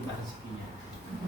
berlimpah rezekinya.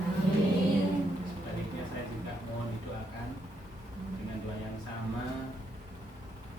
Amin. Sebaliknya saya juga mohon didoakan dengan doa yang sama,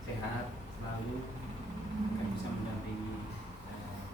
sehat selalu, akan bisa mendampingi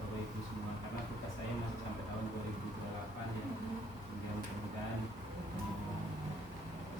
Bapak Ibu semua, karena tugas saya masih sampai tahun 2028 ya. Sehingga mudah-mudahan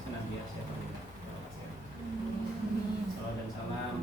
senantiasa berlimpah. Salam dan salam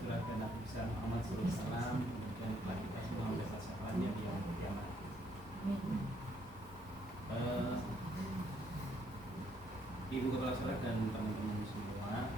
surat Nabi besar Muhammad SAW, dan telah kita semua mendapat syafaatnya di yaumul kiamat. Ibu Kepala Sekolah dan teman-teman semua,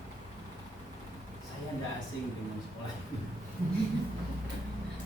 saya tidak asing dengan sekolah ini.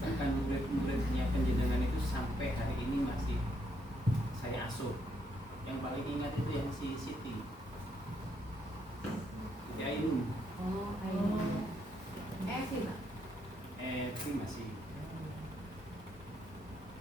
Bahkan murid-muridnya penjenengan itu sampai hari ini masih saya asuh. Yang paling ingat itu yang si Siti Ainun. Oh, Ainun. Sih Pak. Itu masih.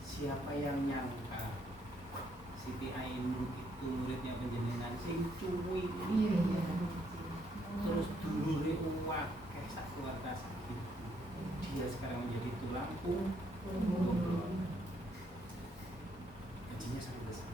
Siapa yang nyangka Siti Ainun itu muridnya penjenengan sing cuwi. Iya. Terus dulure uwak kayak sak keluarga sakit. Dia sekarang menjadi tulang punggung. Gajinya sangat besar.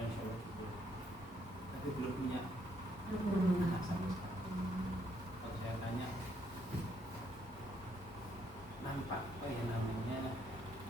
Insya Allah cukup. Tapi belum punya anak sama sekali. Kalau saya tanya, nampak apa ya namanya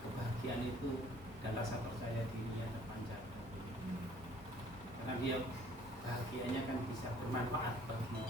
kebahagiaan itu dan rasa percaya dirinya terpancarkan. Karena dia bahagianya kan bisa bermanfaat bagi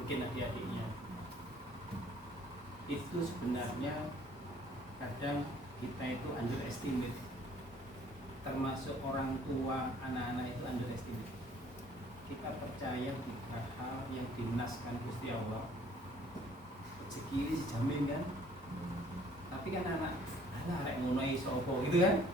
mungkin adik-adiknya. Itu sebenarnya kadang kita itu underestimate, termasuk orang tua anak-anak itu underestimate. Kita percaya tiga hal yang dinaskan Gusti Allah, rezeki dijamin kan, tapi kan anak rek ngono iso apa gitu kan.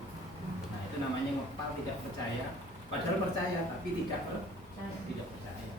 Nah itu namanya ngepal, tidak percaya. Padahal percaya tapi tidak percaya.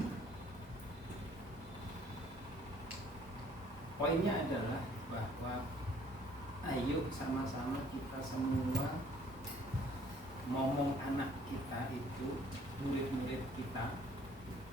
Poinnya adalah bahwa ayo sama-sama kita semua ngomong anak kita itu, murid-murid kita,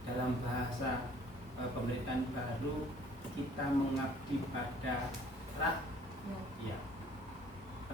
dalam bahasa pemerintahan baru, kita mengabdi pada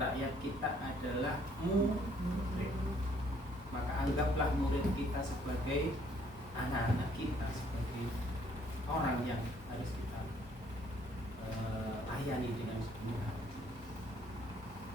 rakyat kita adalah murid. Maka anggaplah murid kita sebagai anak-anak kita, sebagai orang yang harus kita layani dengan sepenuh hati.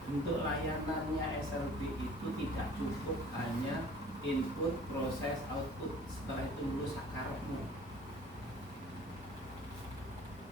Untuk layanannya SLB itu tidak cukup hanya input, proses, output, setelah itu lulus sakarmu.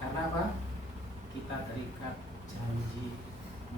Karena apa? Kita terikat janji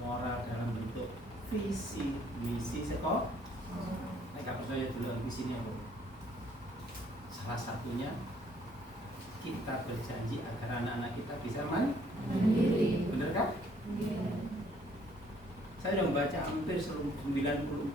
moral dalam bentuk visi misi sekolah. Mereka percaya dulu visinya apa? Salah satunya kita berjanji agar anak-anak kita bisa mandiri. Benar kan? Saya sudah membaca hampir 94%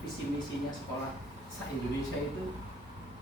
visi misinya sekolah se-Indonesia itu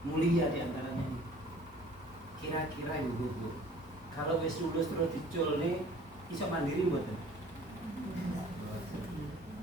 mulia di antaranya. Kira-kira ibu-ibu, kalau wis lulus terus dicul nih, iso mandiri mboten?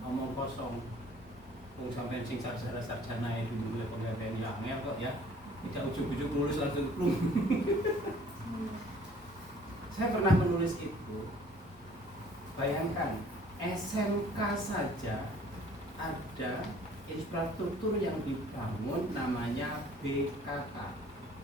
Omong kosong. Wong sampean sing sarjana itu mulai penggawean yang kok ya. Tidak ujuk-ujuk lulus langsung plung. Saya pernah menulis itu. Bayangkan, SMK saja ada infrastruktur yang dibangun namanya BKK,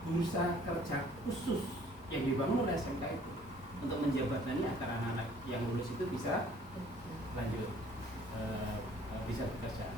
Bursa Kerja Khusus, yang dibangun oleh SMK itu untuk menjabatani agar anak-anak yang lulus itu bisa lanjut bisa bekerja.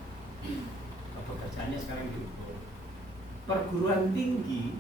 Pekerjaannya sekarang diukur. Perguruan tinggi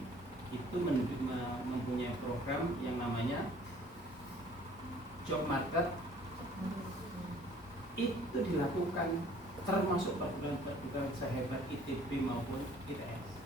itu mempunyai program yang namanya job market. Itu dilakukan termasuk perguruan sehebat ITB maupun ITS.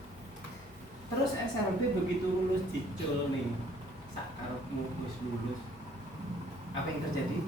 Terus SLB begitu lulus dicul nih, sakarepmu wis lulus. Apa yang terjadi?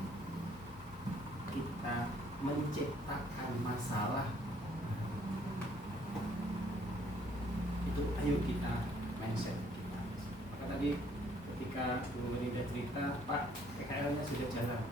Kita menciptakan masalah. Itu ayo kita mindset kita. Maka tadi ketika Bu Wanita cerita, Pak, PKL-nya sudah jalan.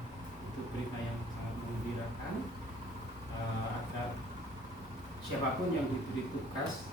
Itu berita yang sangat menggembirakan, agar siapapun yang diberi tugas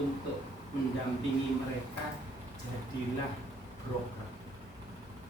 untuk mendampingi mereka, jadilah broker,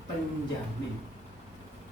penjamin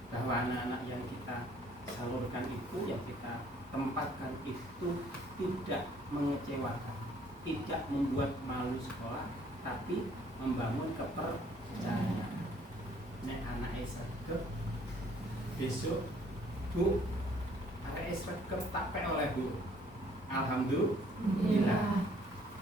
bahwa anak-anak yang kita salurkan itu, yang kita tempatkan itu tidak mengecewakan, tidak membuat malu sekolah, tapi membangun kepercayaan. Nek anake sregep besok, Bu, arek sregep tak pek oleh Bu. Alhamdulillah.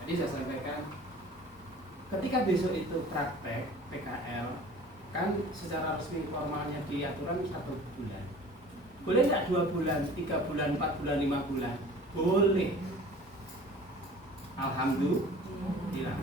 Jadi saya sampaikan, ketika besok itu praktek PKL, kan secara resmi formalnya di aturan 1 bulan. Boleh nggak 2 bulan, 3 bulan, 4 bulan, 5 bulan? Boleh. Alhamdulillah.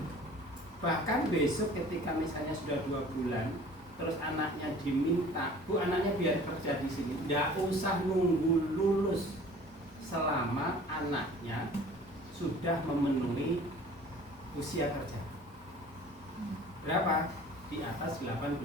Bahkan besok ketika misalnya sudah 2 bulan, terus anaknya diminta, Bu, anaknya biar kerja di sini, nggak usah nunggu lulus selama anaknya sudah memenuhi usia kerja. Berapa? Di atas 18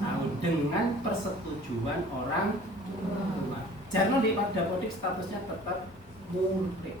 tahun dengan persetujuan orang tua. Jarno di Dapodik statusnya tetap murid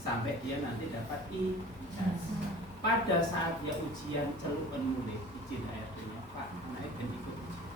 sampai dia nanti dapat ijazah. Pada saat dia ujian celupan murid, izin ayatnya Pak, naik dan ikut ujian.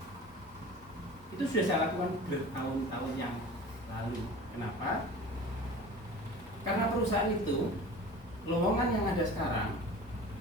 Itu sudah saya lakukan bertahun-tahun yang lalu. Kenapa? Karena perusahaan itu lowongan yang ada sekarang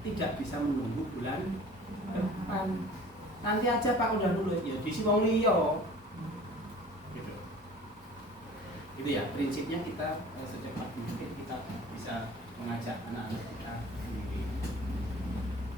tidak bisa menunggu bulan depan. Nanti aja Pak udah lulus ya diisi wong liya. Gitu. Itu ya prinsipnya kita secepat mungkin kita bisa mengajak anak-anak kita sendiri.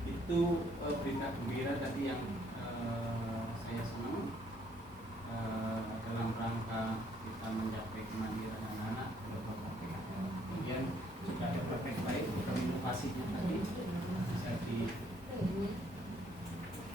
Itu berita gembira tadi yang saya senang dalam rangka kita mencapai kemandirian anak-anak. Kemudian juga ada praktek baik program inovasinya tadi bisa di.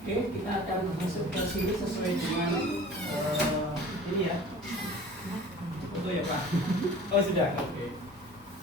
Oke, kita akan masuk ke sini sesuai dengan ini ya. Foto ya Pak. Oh sudah, oke.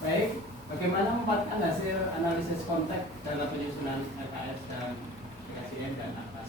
Baik, bagaimana memanfaatkan hasil analisis konteks dalam penyusunan RKS dan PKCM dan atas.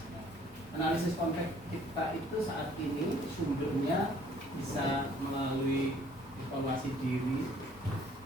Analisis konteks kita itu saat ini sumbernya bisa melalui evaluasi diri,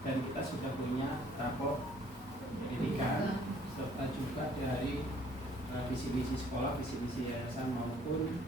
dan kita sudah punya rapor pendidikan serta juga dari visi misi sekolah, visi misi yayasan maupun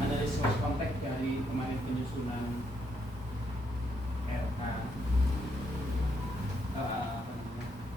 analisis konteks dari kemarin penyusunan RK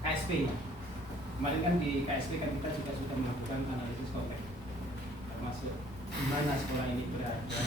KSP-nya. Kemarin kan di KSP kan kita juga sudah melakukan analisis konteks, termasuk di mana sekolah ini berada,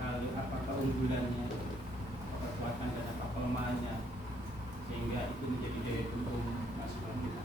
lalu apa keunggulannya, apa kekuatan dan apa kelemahannya, sehingga itu menjadi daya dukung masukan kita.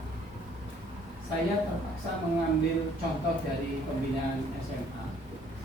Saya terpaksa mengambil contoh dari pembinaan SMA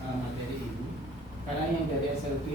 materi ini, karena yang dari SLB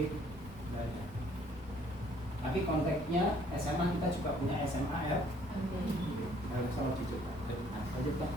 banyak. Tapi konteksnya SMA kita juga punya SMA ya. Kalau salah dicoba, lanjut Pak.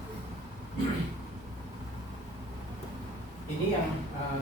Ini yang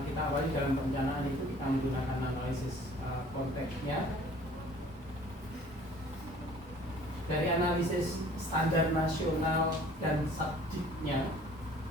kita awali dalam perencanaan itu kita menggunakan analisis konteksnya. Dari analisis standar nasional dan subjeknya,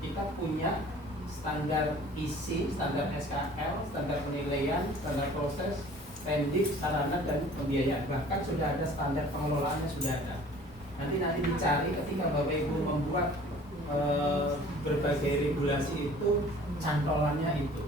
kita punya standar isi, standar SKL, standar penilaian, standar proses, pendik, sarana dan pembiayaan. Bahkan sudah ada standar pengelolaannya sudah ada. Nanti dicari ketika Bapak Ibu membuat berbagai regulasi itu cantolannya itu.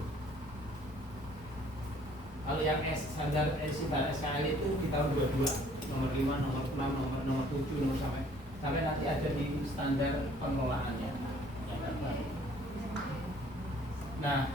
Kalau yang standar SKL itu di tahun 22, nomor 5, nomor 6, nomor 7, nomor sampai nanti ada di standar pengelolaannya. Nah,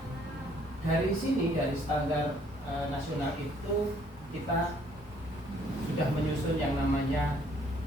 dari sini dari standar nasional itu kita sudah menyusun yang namanya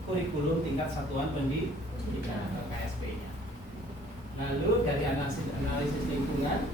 kurikulum tingkat satuan pendidikan atau KSP-nya. Lalu dari analisis lingkungan,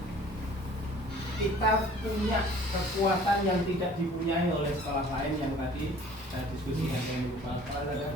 kita punya kekuatan yang tidak dipunyai oleh sekolah lain yang tadi saya diskusikan dengan kepala sekolah, ada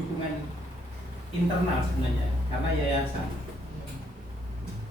dukungan internal sebenarnya karena yayasan.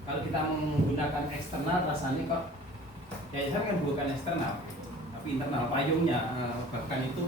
Kalau kita menggunakan eksternal rasanya kok yayasan kan bukan eksternal, tapi internal payungnya, bahkan itu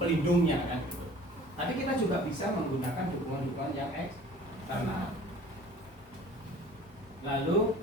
pelindungnya kan gitu. Tapi kita juga bisa menggunakan dukungan-dukungan yang eksternal. Lalu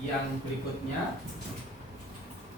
yang berikutnya,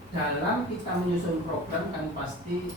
dalam kita menyusun program kan pasti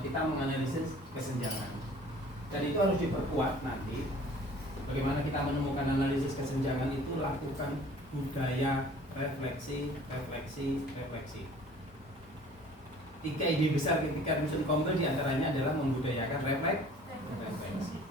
kita menganalisis kesenjangan, dan itu harus diperkuat nanti. Bagaimana kita menemukan analisis kesenjangan itu, lakukan budaya refleksi, refleksi, refleksi. 3 ide besar ketika nyusun kompil diantaranya adalah membudayakan refleksi.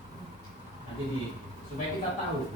Nanti supaya kita tahu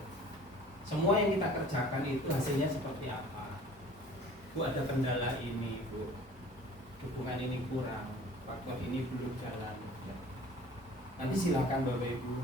semua yang kita kerjakan itu hasilnya seperti apa. Bu, ada kendala ini, Bu, dukungan ini kurang, faktor ini belum jalan. Nanti silakan Bapak Ibu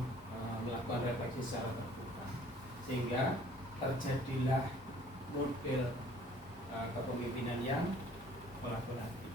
melakukan refleksi secara terbuka sehingga terjadilah model kepemimpinan yang kolaboratif.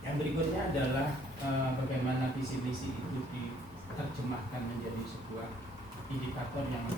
Yang berikutnya adalah bagaimana visi misi itu diterjemahkan menjadi sebuah indikator yang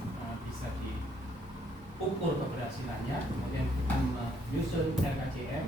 bisa diukur keberhasilannya. Kemudian kita menyusun RKJM.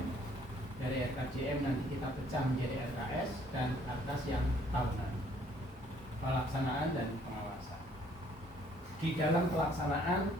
Dari RKJM nanti kita pecah menjadi RKS dan RKS yang tahunan, pelaksanaan dan pengawasan. Di dalam pelaksanaan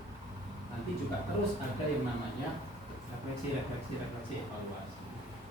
nanti juga terus ada yang namanya refleksi, evaluasi.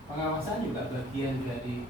Pengawasan juga bagian dari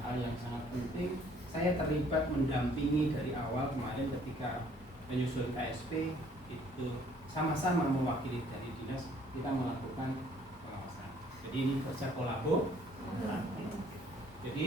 hal yang sangat penting. Saya terlibat mendampingi dari awal kemarin ketika menyusun KSP itu sama-sama mewakili dari dinas, kita melakukan pengawasan. Jadi ini kerja kolaboratif. Jadi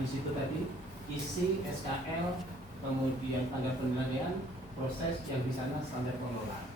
di situ tadi isi SKL, kemudian tanggal penilaian, proses yang di sana standar pengelolaan.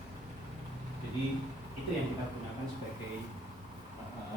Jadi itu yang kita gunakan sebagai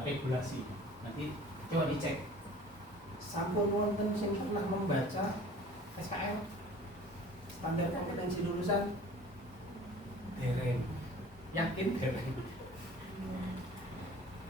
regulasi. Nanti coba dicek. Sampun wonten sing pernah membaca SKL standar kompetensi lulusan? Dereng. Yakin dereng?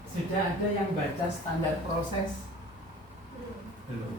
Sudah ada yang baca standar proses? Belum.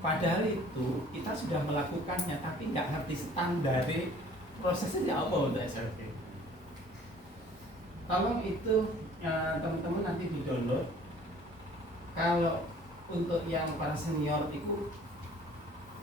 Padahal itu kita sudah melakukannya, tapi nggak ngerti standar prosesnya apa untuk SLP. Tolong itu teman-teman nanti di download. Kalau untuk yang para senior itu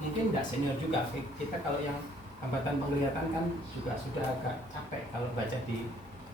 mungkin nggak senior juga. Kita kalau yang hambatan penglihatan kan juga sudah agak capek kalau baca di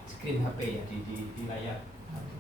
screen HP ya, di layar.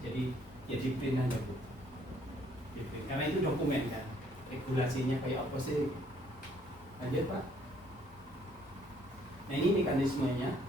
Jadi ya di print aja Bu. Di print. Karena itu dokumen kan. Regulasinya kayak apa sih? Lanjut Pak. Nah ini mekanismenya,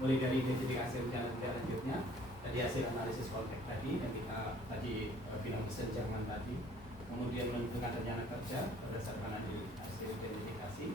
mulai dari identifikasi rencana tindak lanjutnya, tadi hasil analisis konteks tadi yang kita tadi bilang kesenjangan tadi, kemudian menentukan rencana kerja berdasarkan hasil identifikasi,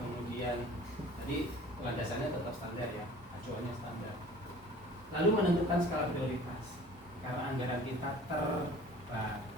kemudian tadi landasannya tetap standar ya, acuannya standar. Lalu menentukan skala prioritas karena anggaran kita terbatas,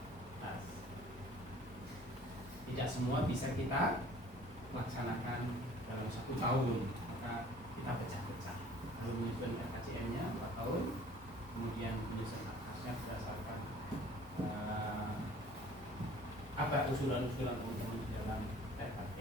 tidak semua bisa kita laksanakan dalam 1 tahun, maka kita pecah-pecah. Lalu menyusun RKJM-nya 4 tahun, kemudian menyusun atasnya berdasarkan apa usulan-usulan teman-teman di dalam RKT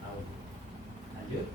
tahun. Lanjut.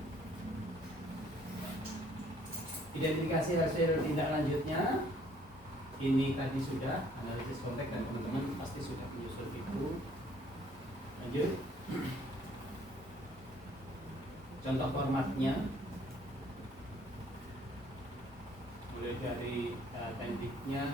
Identifikasi hasil tindak lanjutnya. Ini tadi sudah analisis konteks dan teman-teman pasti sudah menyusun itu. Lanjut. Contoh formatnya mulai dari tendiknya,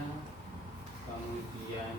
kemudian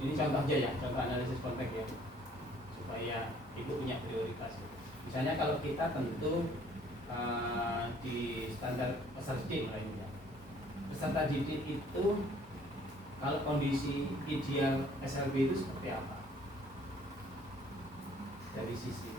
ini contoh aja ya, contoh analisis konteks ya, supaya ibu punya prioritas. Misalnya kalau kita tentu di standar peserta didik lainnya, peserta didik itu kalau kondisi ideal SLB itu seperti apa? Dari sisi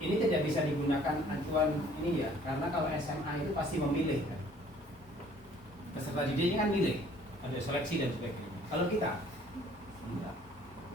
ini tidak bisa digunakan acuan ini ya, karena kalau SMA itu pasti memilih kan. Peserta didiknya kan milih, ada seleksi dan sebagainya. Kalau kita enggak.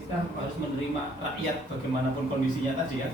Kita harus menerima rakyat bagaimanapun kondisinya tadi ya.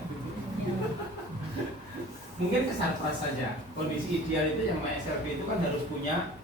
Mungkin kesalpas saja. Kondisi ideal itu yang namanya SLB itu kan harus punya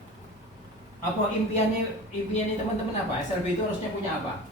apa impiannya teman-teman apa? SLB itu harusnya punya apa?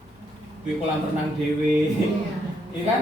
Duwe kolam renang dewe. Iya kan?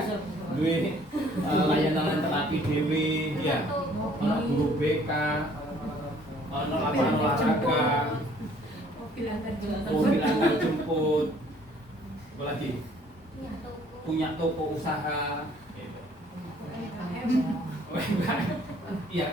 Duwe layanan terapi dewe, ya. Ono guru BK, ono lapangan olahraga, mobil antar jemput, apa lagi? Punya toko usaha, gitu. Iya,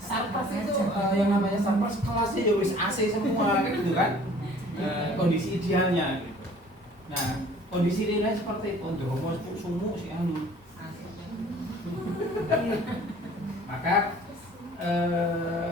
sarpas itu yang namanya sarpas kelasnya ya wis AC semua, gitu kan? Kondisi idealnya, gitu. Nah, kondisi realnya seperti itu, ndromo sumuk si anu. Maka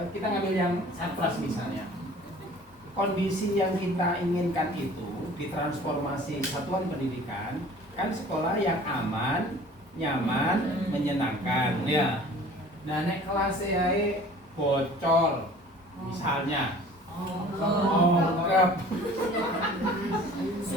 kita ngambil yang Sarpras misalnya. Kondisi yang kita inginkan itu ditransformasi satuan pendidikan kan sekolah yang aman, nyaman, menyenangkan ya. Nah nek kelas bocor misalnya ongkep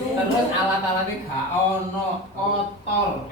terus alat-alatnya gak ono, kotor,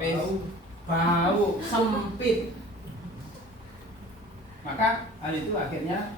bau, sempit, maka hal itu akhirnya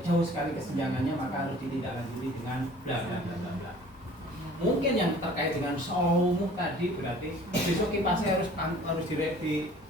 jauh sekali kesenjangannya, maka harus ditindaklanjuti dengan bla bla bla bla bla. Mungkin yang terkait dengan saumuk tadi berarti besok kipasnya harus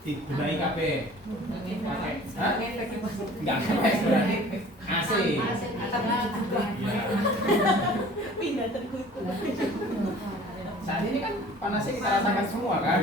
dibenahi kabeh. Enggak berarti AC. Pindah terkutuk. Saat ini kan panasnya kita rasakan semua kan.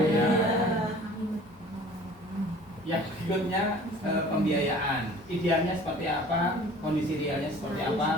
Yang berikutnya pembiayaan, idealnya seperti apa, kondisi realnya seperti apa,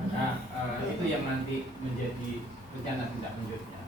maka itu yang nanti menjadi rencana tindak lanjutnya.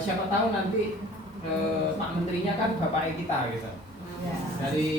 Siapa tahu nanti Pak Menterinya kan bapaknya kita gitu. Dari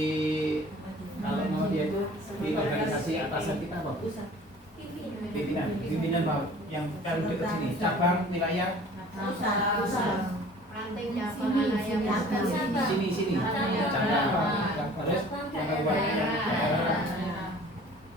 kalau mau dia itu di organisasi atasan kita apa? Pimpinan Pak yang kalau dekat sini, cabang wilayah Pusat. Ranting cabang mana yang sini cabang terus yang daerah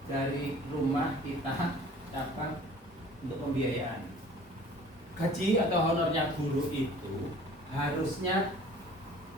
dari rumah kita dapat untuk pembiayaan gaji atau honornya guru itu harusnya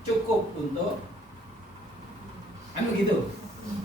cukup untuk gitu.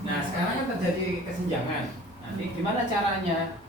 Nah sekarang kan terjadi kesenjangan. Nanti gimana caranya?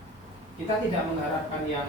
Kita tidak mengharapkan yang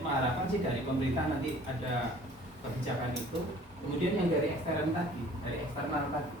mengharapkan sih dari pemerintah nanti ada kebijakan itu. Kemudian yang dari eksternal tadi,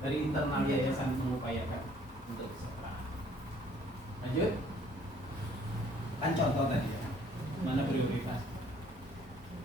dari internal yayasan mengupayakan untuk kesejahteraan. Lanjut, kan contoh tadi ya, mana prioritas.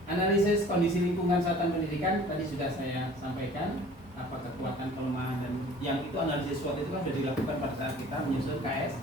Analisis kondisi lingkungan satuan pendidikan tadi sudah saya sampaikan apa kekuatan kelemahan dan yang itu analisis SWOT itu kan sudah dilakukan pada saat kita menyusun KS.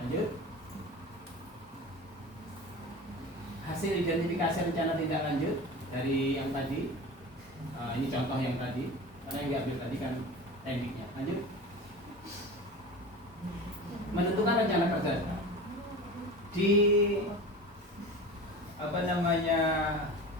Lanjut. Hasil identifikasi rencana tindak lanjut dari yang tadi, ini contoh yang tadi, karena yang diambil tadi kan tekniknya. Lanjut. Menentukan rencana kerja di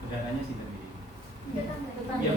berdananya sih tadi. Ya,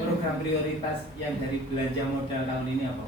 program prioritas yang dari belanja modal tahun ini apa?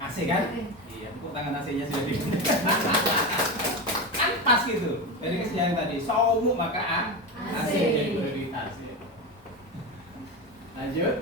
AC kan? Iya, tepuk tangan AC-nya sudah di. Kan pas gitu. Dari kesenjangan tadi, saumuk maka AC jadi prioritas. Ya. Lanjut.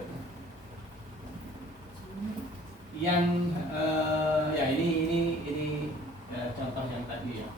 Yang ya ini contoh yang tadi ya,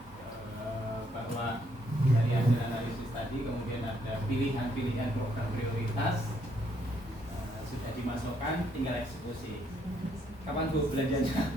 bahwa dari hasil analisis tadi kemudian ada pilihan-pilihan program prioritas sudah dimasukkan, tinggal eksekusi. Kapan Bu belanjanya?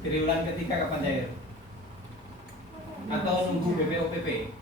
Triwulan ketiga kapan cair? Atau nunggu BPOPP?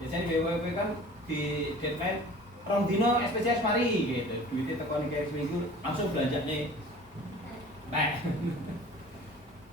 Biasanya BPOPP kan di deadline rong dino SPCS mari gitu. Duitnya teko ning kiri seminggu langsung belanjanya. Baik.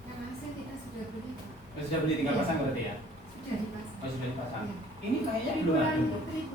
Yang hasil kita sudah beli. Sudah beli tinggal pasang berarti ya? Sudah dipasang. Oh sudah dipasang. Ya. Ini kayaknya belum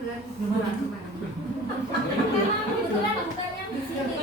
bulan Kebetulan bukan yang di sini,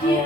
di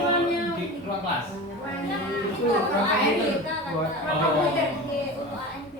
di ruang kelas. Itu untuk ANBK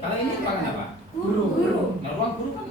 Kalau ini ruangan apa? Guru. Nah ruang guru kan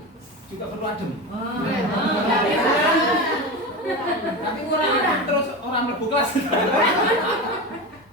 juga perlu adem. Tapi kurang terus orang mlebu kelas.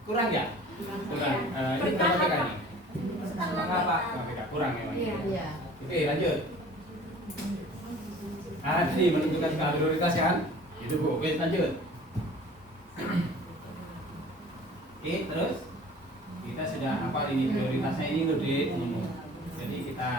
Kurang ya? Kurang. Ini berapa PK ini? Apa? PK kurang ya. Iya. Oke, lanjut. Tadi menentukan skala prioritas kan? Itu Bu. Oke, lanjut. Oke, terus kita sudah apa ini prioritasnya ini gede. Jadi kita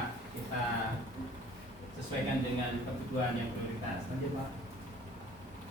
sesuaikan dengan kebutuhan yang prioritas. Lanjut Pak.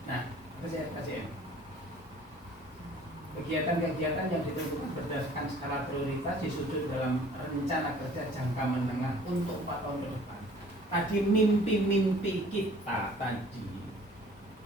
Nah, apa saya kasih kegiatan-kegiatan yang ditentukan berdasarkan skala prioritas disusun dalam rencana kerja jangka menengah untuk 4 tahun ke depan. Tadi mimpi-mimpi kita tadi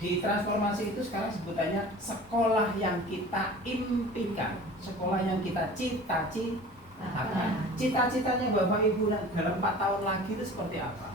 ditransformasi itu sekarang sebutannya sekolah yang kita impikan, sekolah yang kita cita-citakan. Cita-citanya Bapak Ibu dalam 4 tahun lagi itu seperti apa?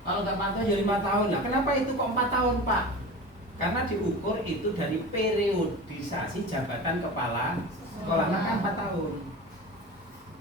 Kalau nggak 4 tahun ya 5 tahun lah. Kenapa itu kok 4 tahun Pak? Karena diukur itu dari periodisasi jabatan kepala sekolah, maka 4 tahun.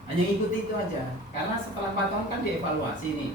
Hanya ikuti itu aja. Karena setelah 4 tahun kan dievaluasi nih.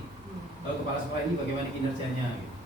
Kalau kepala sekolah ini bagaimana kinerjanya gitu.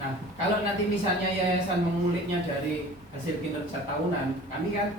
Nah, kalau nanti misalnya yayasan menguliknya dari hasil kinerja tahunan, kami kan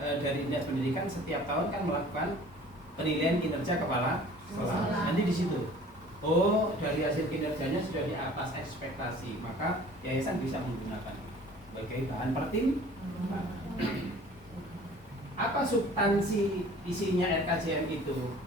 dari Dinas Pendidikan setiap tahun kan melakukan penilaian kinerja kepala sekolah. Nanti di situ, oh dari hasil kinerjanya sudah di atas ekspektasi, maka yayasan bisa menggunakan sebagai bahan pertimbangan. Apa substansi isinya RKJM itu?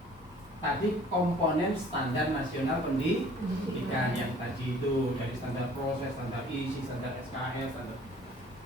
Tadi komponen standar nasional pendidikan yang tadi itu dari standar proses, standar isi, standar SKS, standar.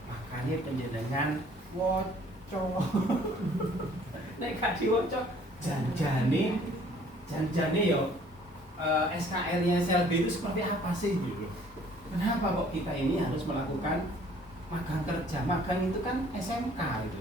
Makanya penjenengan woco. Nek gak diwoco janjane yo SKR-nya SLB itu seperti apa sih gitu. Kenapa kok kita ini harus melakukan magang kerja? Magang itu kan SMK gitu.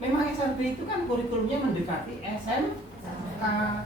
Memang SLB itu kan kurikulumnya mendekati SMK.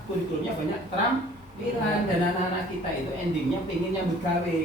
Kurikulumnya banyak keterampilan dan anak-anak kita itu endingnya pengen nyambut gawe.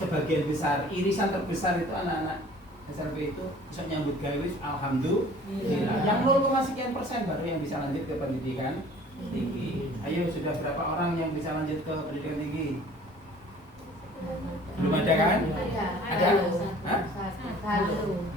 Sebagian besar, irisan terbesar itu anak-anak SLB itu bisa nyambut gawe, alhamdulillah. Yang 0, sekian persen baru yang bisa lanjut ke pendidikan tinggi. Ayo, sudah berapa orang yang bisa lanjut ke pendidikan tinggi? Belum ada kan? Ada? Hah?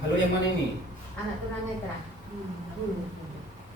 Halo yang mana ini? Anak tunanetra.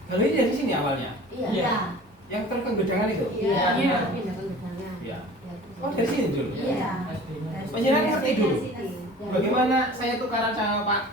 Halo ini dari sini awalnya? Iya. Yang terkenggedangan itu? Iya. Iya. Oh dari sini dulu? Iya. Penjelasan ngerti dulu. Bagaimana saya tukaran sama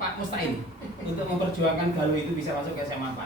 Pak Mustain untuk memperjuangkan Galuh itu bisa masuk ke SMA 4?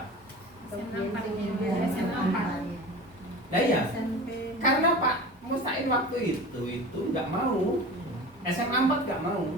Nah iya, karena Pak Mustain waktu itu nggak mau, SMA 4 nggak mau.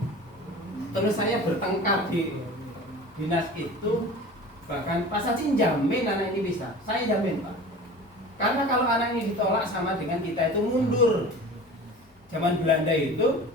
Terus saya bertengkar di dinas itu, bahkan Pak Sajin jamin anak ini bisa. Saya jamin Pak. Karena kalau anak ini ditolak sama dengan kita itu mundur. Zaman Belanda itu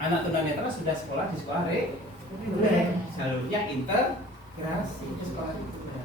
anak tunanetra sudah sekolah di sekolah reguler, jalurnya integrasi ke sekolah reguler.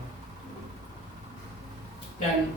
Dan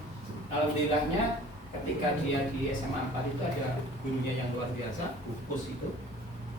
alhamdulillahnya ketika dia di SMA 4 itu ada gurunya yang luar biasa, Bupus itu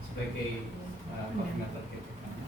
sebagai koordinator GPK-nya.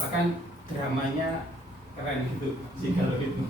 Bahkan dramanya keren gitu sih kalau itu.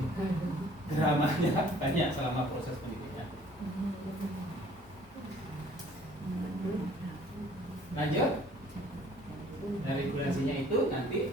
Dramanya banyak selama proses pendidikan. Lanjut. Dari regulasinya itu nanti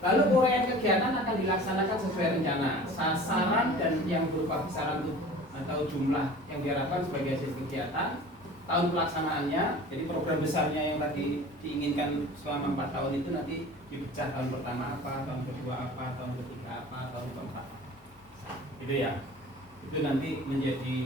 lalu uraian kegiatan akan dilaksanakan sesuai rencana. Sasaran dan yang berupa besaran atau jumlah yang diharapkan sebagai hasil kegiatan, tahun pelaksanaannya, jadi program besarnya yang tadi diinginkan selama 4 tahun itu nanti dipecah tahun pertama apa, tahun kedua apa, tahun ketiga apa, tahun keempat. Itu ya. Itu nanti menjadi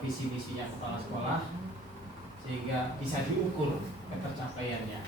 visi-misinya kepala sekolah sehingga bisa diukur ketercapaiannya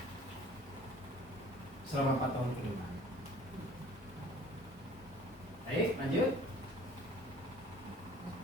selama 4 tahun ke depan. Baik, lanjut.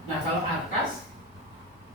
Nah, kalau ARKAS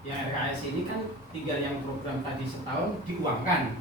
yang RKS ini kan tinggal yang program tadi setahun diuangkan.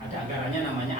Ada anggarannya namanya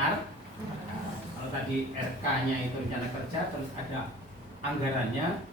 Kalau tadi RK-nya itu rencana kerja, terus ada anggarannya.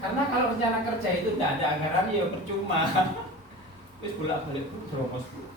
Karena kalau rencana kerja itu tidak ada anggaran ya percuma. Terus bolak-balik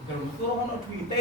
terus ono duite.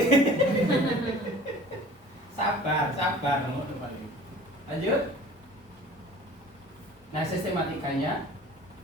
Sabar. Lanjut. Nah, sistematikanya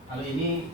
kalau ini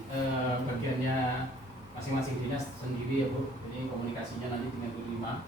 bagiannya masing-masing dinas sendiri ya Bu. Ini komunikasinya nanti dengan Bu 5.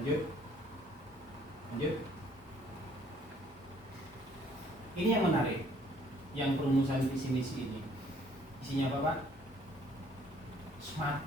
Lanjut. Ini yang menarik, yang perumusan visi misi ini. Isinya apa Pak? SMART.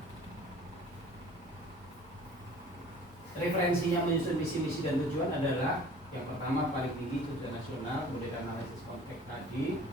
Referensinya menyusun visi misi dan tujuan adalah yang pertama paling tinggi tujuan nasional, kemudian analisis konteks tadi,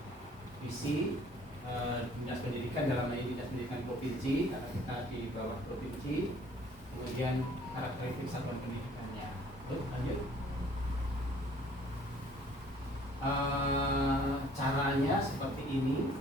visi dinas pendidikan dalam hal ini dinas pendidikan provinsi karena kita di bawah provinsi, kemudian karakteristik satuan pendidikannya. Lanjut. Caranya seperti ini.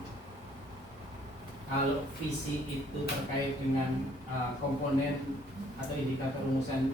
Kalau visi itu terkait dengan komponen atau indikator rumusan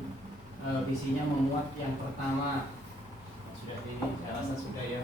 visinya memuat yang pertama sudah ini saya rasa sudah ya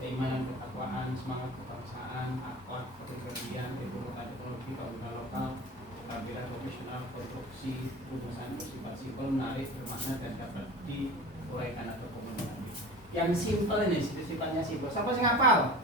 keimanan, ketakwaan, semangat kebangsaan, akhlak, kepribadian, ekonomi, teknologi, keunggulan lokal, keterampilan profesional, konstruksi, rumusan bersifat simpel, menarik, bermakna dan dapat diuraikan atau komunikasi. Yang simpel ini sifatnya simpel. Siapa sih ngapal?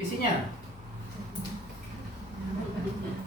Visinya?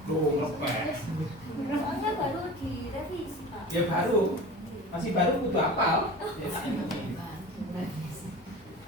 Loh, ngepes. Soalnya baru direvisi Pak. Ya baru, masih baru butuh hafal. Ya,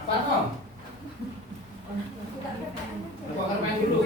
apa dong? Buka PPN aja. Buka PPN dulu.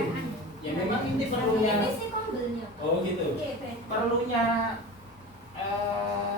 Ya memang ini perlunya. Ini sih kombelnya. Oh gitu. Oke, Ben. Perlunya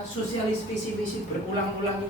sosialis visi-visi berulang-ulang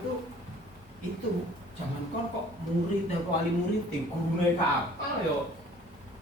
itu jangan kok murid dan wali murid gurune kapal yo.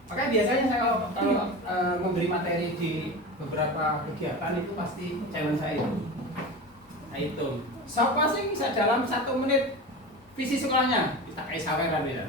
Makanya biasanya saya kalau memberi materi di beberapa kegiatan itu pasti challenge saya itu. Nah itu, siapa sih bisa dalam 1 menit visi sekolahnya? Kita kayak saweran ya.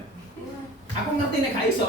Aku ngerti nek gak iso.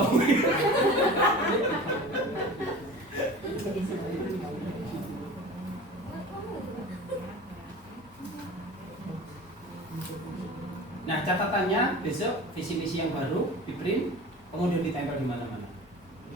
Nah catatannya besok visi misi yang baru di print kemudian ditempel di mana-mana.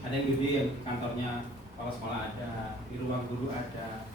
Ada yang gede yang di kantornya kalau sekolah ada, di ruang guru ada,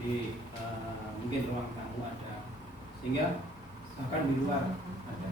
di mungkin ruang tamu ada, sehingga bahkan di luar ada.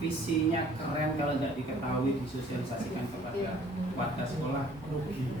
Visinya keren kalau tidak diketahui disosialisasikan kepada warga sekolah rugi.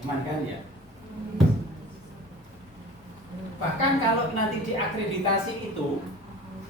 Cuman kan ya. Bahkan kalau nanti diakreditasi itu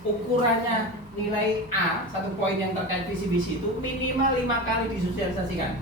ukurannya nilai A, 1 poin yang terkait visi-visi itu minimal 5 kali disosialisasikan.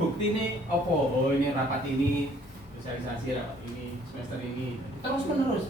Bukti ini opo? Oh ini rapat ini, sosialisasi rapat ini, semester ini, terus menerus.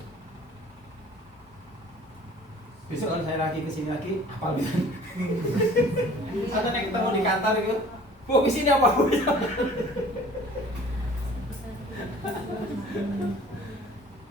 Besok kalau saya lagi kesini lagi, hafal bisa. Atau nek ketemu di kantor itu, bu kesini apa bu?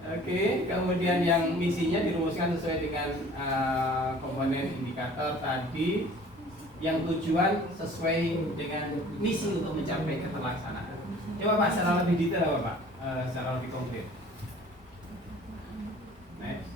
Oke, kemudian yang misinya dirumuskan sesuai dengan komponen indikator tadi, yang tujuan sesuai dengan misi untuk mencapai keterlaksanaan. Coba Pak, secara lebih detail apa Pak? Secara lebih konkret. Next.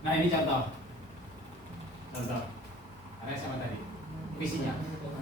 Nah ini contoh. Ada sama tadi. Visinya.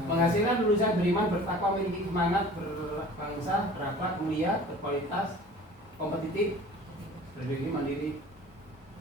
Menghasilkan lulusan beriman, bertakwa, memiliki semangat, berbangsa, berakhlak, mulia, berkualitas, kompetitif, berdiri mandiri,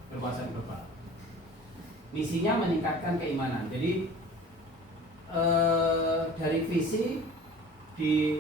berkuasa dan berpala. Misinya meningkatkan keimanan. Jadi dari visi di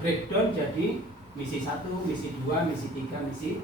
breakdown jadi misi 1, misi 2, misi 3, misi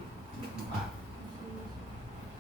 4.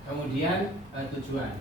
Kemudian tujuan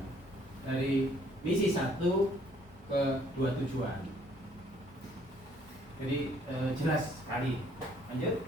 dari misi 1 ke 2 tujuan. Jadi jelas sekali. Lanjut.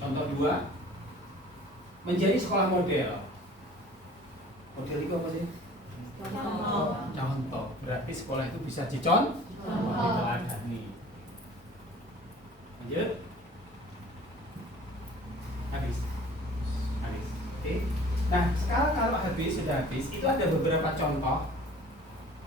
Contoh 2, menjadi sekolah model. Model itu apa sih? Contoh. Berarti sekolah itu bisa diteladani. Lanjut. Habis. Oke. Nah, sekarang kalau sudah habis, itu ada beberapa contoh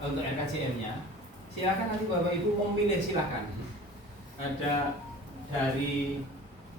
untuk RKJM-nya. Silakan nanti Bapak Ibu memilih, silakan. Ada dari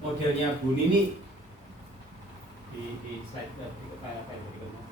modelnya Bu Nini di slide berikutnya.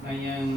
Nah, yang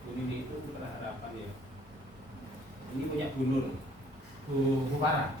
Bu Nini itu Putra Harapan ya. Ini punya Bu Nur. Bu Farah.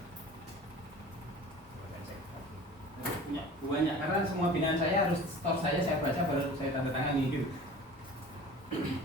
Punya banyak karena semua binaan saya harus stop saya baca baru saya tanda tangan gitu.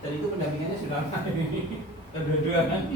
Dan itu pendampingannya sudah lama ini. Dua-dua kan.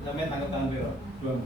Sampai tanggal tahun 24. Tidak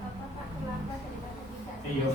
apa-apa Pak, terlambat daripada tidak. Iya.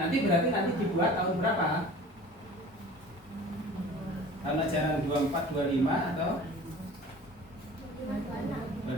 Nanti berarti dibuat tahun berapa? Tahun ajaran 24-25 atau 25-26?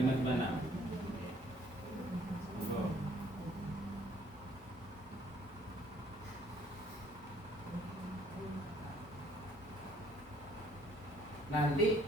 Nanti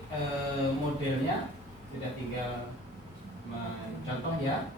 modelnya sudah tinggal contoh ya,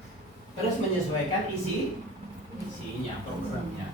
terus menyesuaikan isinya, programnya.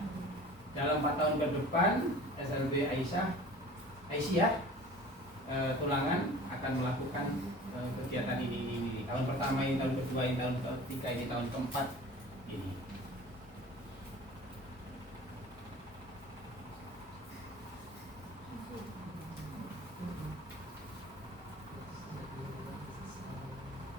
dalam 4 tahun ke depan SLB Aisyah Tulangan akan melakukan kegiatan ini. Tahun pertama ini, tahun kedua ini, tahun ketiga ini, tahun keempat ini.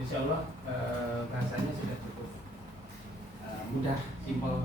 Insya Allah bahasanya sudah cukup mudah, simpel.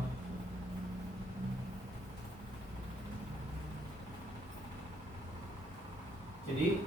Jadi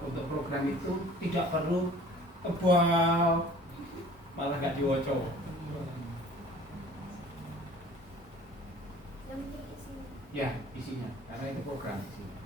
untuk program itu tidak perlu tebal, malah nggak diwoco. Yang penting isinya. Ya, isinya, karena itu program isinya.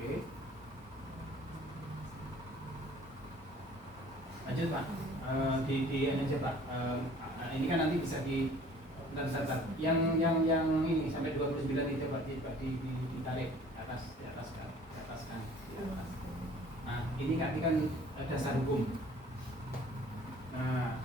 Oke. Lanjut Pak. Di aja Pak. Ini kan nanti bisa di bentar. Yang ini sampai 29 itu Pak ditarik atas kan. Nah, ini kan dasar hukum. Nah,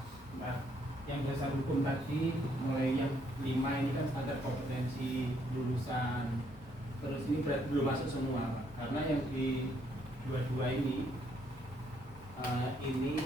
yang dasar hukum tadi mulai yang 5 ini kan standar kompetensi lulusan. Terus ini berarti belum masuk semua Pak. Karena yang di 22 ini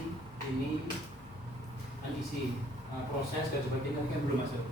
kan isi proses dan sebagainya kan belum masuk.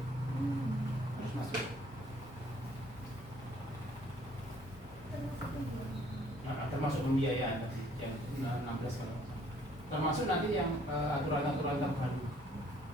Harus masuk. Termasuk pembiayaan tadi yang 16 kalau. Termasuk nanti yang aturan-aturan terbaru.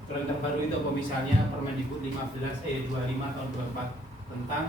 Aturan terbaru itu apa misalnya Permendikbud 25 tahun 24 tentang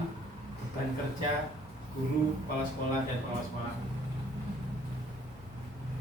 beban kerja guru, kepala sekolah dan pengawas sekolah.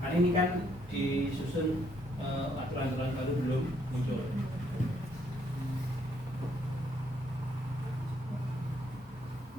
Karena ini kan disusun aturan-aturan baru belum muncul.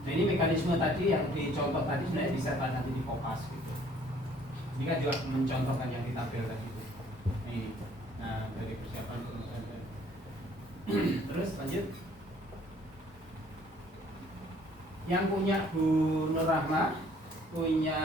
Nah ini mekanisme tadi yang dicontoh tadi sebenarnya bisa nanti di Kopas gitu. Ini kan juga mencontohkan yang di tabel tadi itu. Nah ini, nah dari persiapan kelulusan tadi. Terus lanjut. Yang punya Bu Nur Rahma, punya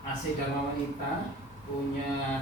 AC Dharma Wanita, punya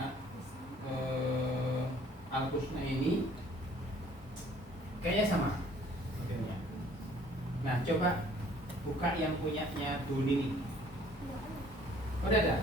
Al-Husna ini kayaknya sama modelnya. Nah coba buka yang punyanya Bu Nini. Oh, udah ada?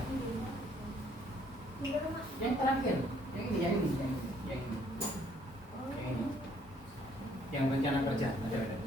Yang terakhir, yang ini. Yang rencana kerja ada.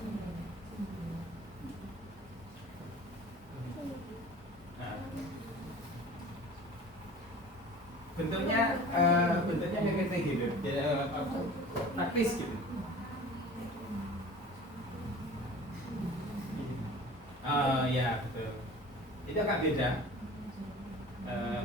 Bentuknya kayak gitu, praktis gitu. Ya betul. Itu agak beda.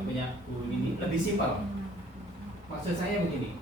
Punya Bu ini lebih simpel. Maksud saya begini.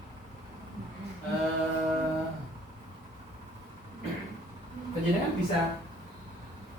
Penjenengan bisa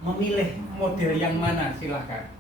memilih model yang mana silahkan.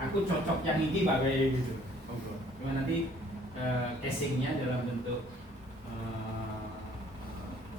Aku cocok yang ini bagai gitu. Cuma nanti casingnya dalam bentuk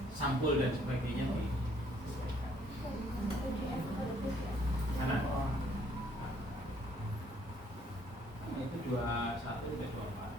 sampul dan sebagainya disesuaikan. Mana? Itu 21 dan 24.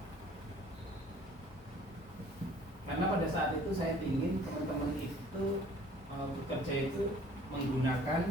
Karena pada saat itu saya ingin teman-teman itu bekerja itu menggunakan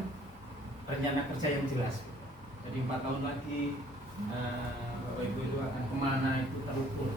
rencana kerja yang jelas. Jadi 4 tahun lagi Bapak Ibu itu akan kemana itu terukur.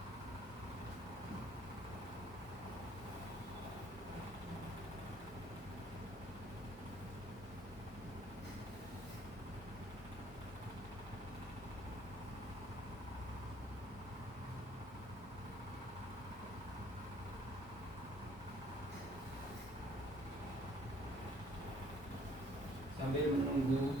Sambil menunggu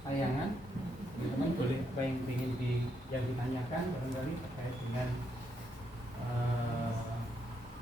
tayangan, teman-teman boleh apa yang ingin yang ditanyakan barangkali terkait dengan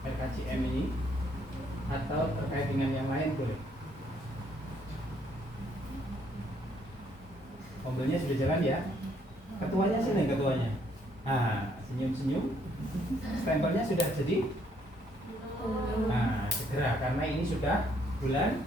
RKCM ini atau terkait dengan yang lain boleh. Mobilnya sudah jalan ya. Ketuanya sini, ketuanya. Nah, senyum-senyum. Stempelnya sudah jadi. Nah, segera karena ini sudah bulan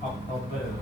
Oktober.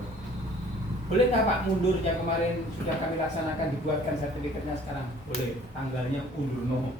Boleh nggak Pak mundur yang kemarin sudah kami laksanakan, dibuatkan sertifikatnya sekarang? Boleh. Tanggalnya undur no.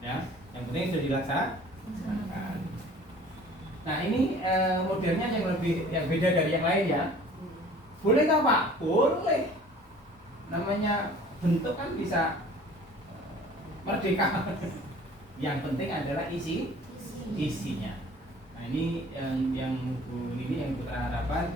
Ya, yang penting sudah dilaksanakan. Nah ini modelnya yang beda dari yang lain ya. Boleh nggak Pak? Boleh. Namanya bentuk kan bisa merdeka. Yang penting adalah isinya. Nah ini yang Bu Nini, yang Putra Harapan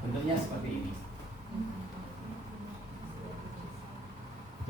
bentuknya seperti ini.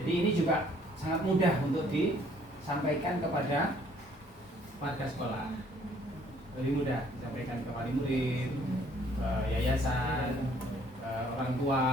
Jadi ini juga sangat mudah untuk disampaikan kepada warga sekolah. Lebih mudah disampaikan ke wali murid, ke yayasan, ke orang tua.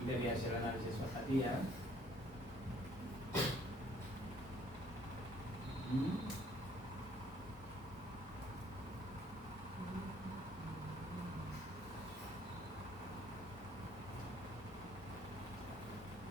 Dari hasil analisis tadi ya.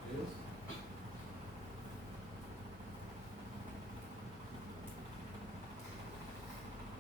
Terus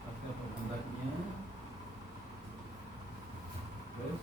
apa penggambarnya? Terus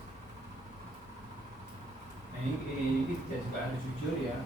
nah ini kita juga harus jujur ya,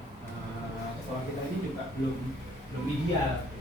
sekolah kita ini juga belum ideal.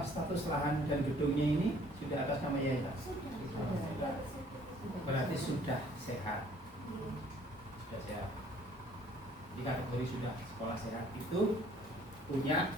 Status lahan dan gedungnya ini sudah atas nama yayasan. Berarti sudah sehat. Sudah sehat. Di kategori sudah sekolah sehat itu punya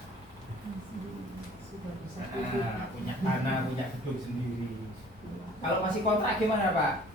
punya tanah, punya gedung sendiri. Kalau masih kontrak gimana Pak?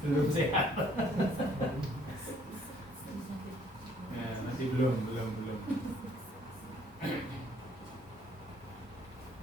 Belum sehat. Nah, masih belum.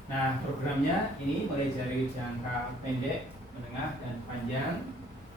Nah, programnya ini mulai dari jangka pendek, menengah, dan panjang.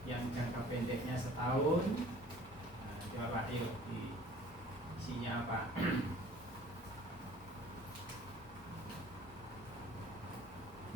Yang jangka pendeknya setahun. Nah, coba Pak, yuk isinya apa?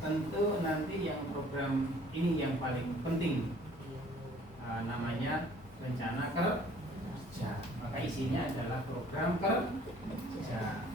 Tentu nanti yang program ini yang paling penting, namanya rencana kerja. Maka isinya adalah program kerja.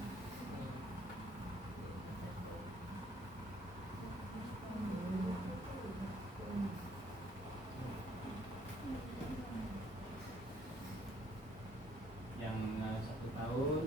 Yang 1 tahun,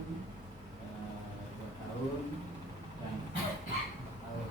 2 tahun, dan 4 tahun.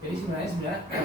Jadi sebenarnya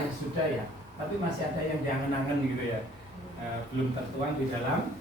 sudah ya, tapi masih ada yang diangen-angen gitu ya, belum tertuang di dalam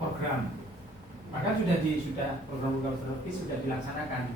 program. Maka sudah program-program strategis sudah dilaksanakan.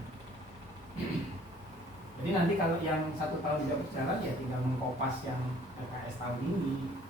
Jadi nanti kalau yang 1 tahun tidak berjalan ya tinggal mengkopas yang RKS tahun ini,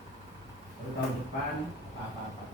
baru tahun depan apa-apa.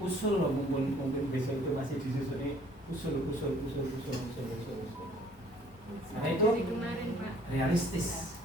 Usul loh, mungkin besok itu masih disusun usul. Nah itu dari kemarin Pak. realistis.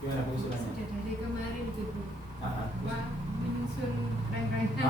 Gimana usulannya? Sudah dari kemarin itu Bu. Pak menyusun rangkaian.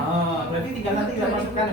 Berarti tinggal nanti kita masukkan.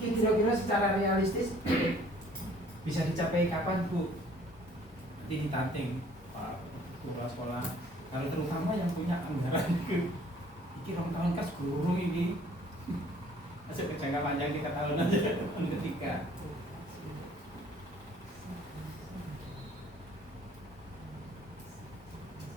Ini kira-kira secara realistis bisa dicapai kapan Bu? Nanti ditanting Pak Kepala Sekolah. Kalau terutama yang punya anggaran ini 2 tahun kas guru ini. Masuk ke jangka panjang 3 tahun aja tahun ketiga.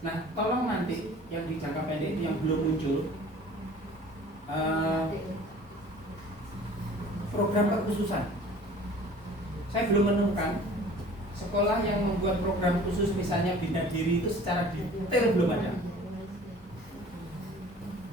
Nah, tolong nanti yang di jangka pendek itu yang belum muncul program kekhususan. Saya belum menemukan sekolah yang membuat program khusus misalnya bina diri itu secara detail belum ada.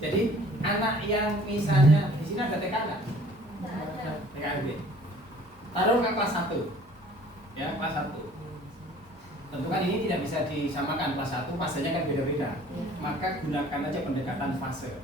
Jadi anak yang misalnya di sini ada TK nggak? TKB. Taruh ke kelas 1. Ya, kelas 1. Tentu kan ini tidak bisa disamakan kelas 1, fasenya kan beda-beda. Maka gunakan aja pendekatan fase.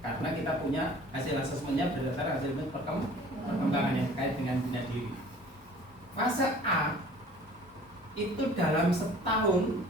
Karena kita punya hasil asesmennya berdasarkan hasil perkembangan yang terkait dengan bina diri. Fase A itu dalam setahun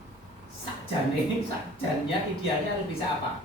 sakjanya idealnya harus bisa apa?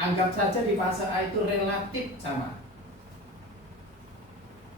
Anggap saja di fase A itu relatif sama.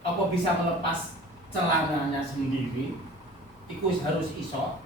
Apa bisa melepas celananya sendiri? Itu harus iso.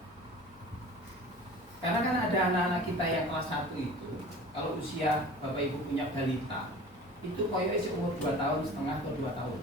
Karena kan ada anak-anak kita yang kelas 1 itu, kalau usia Bapak Ibu punya balita, itu koyoknya seumur 2 tahun setengah atau 2 tahun.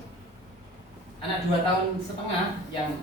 Anak 2 tahun setengah yang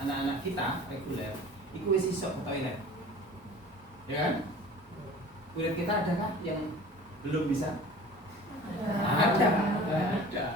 anak-anak kita reguler, itu wis iso ke toilet. Ya kan? Kulit kita ada kan yang belum bisa? Ada.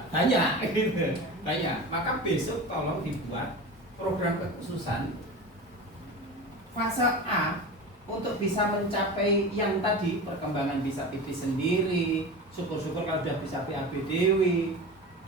Banyak gitu. Banyak. Maka besok tolong dibuat program kekhususan fase A untuk bisa mencapai yang tadi, perkembangan bisa tipis sendiri, syukur-syukur kalau sudah bisa PABDW,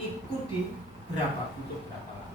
ikut di berapa untuk berapa lama.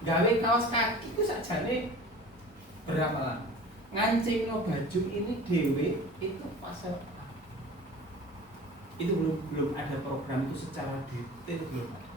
Gawe kaos kaki itu sajane berapa lama. Ngancing no baju ini dewe itu fase A. Itu belum ada program itu secara detail, belum ada.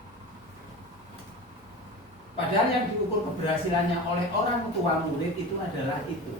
Padahal yang diukur keberhasilannya oleh orang tua murid itu adalah itu,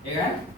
ya kan?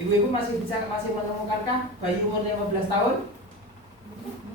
Ibu-ibu masih menemukankah bayi umur 15 tahun?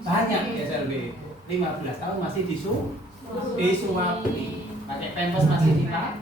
Banyak ya SLB. 15 tahun masih disuapi, pakai pampers masih dipakai.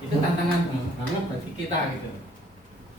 Itu tantangan banget bagi kita gitu.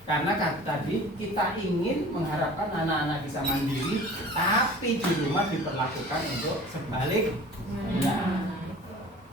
Karena tadi kita ingin mengharapkan anak-anak bisa mandiri, tapi di rumah diperlakukan untuk sebaliknya.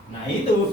Nah itu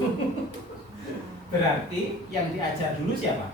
berarti yang diajar dulu siapa?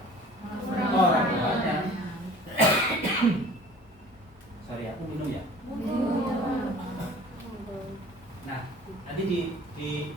Orang tuanya. Sorry, aku minum ya. Nah, nanti di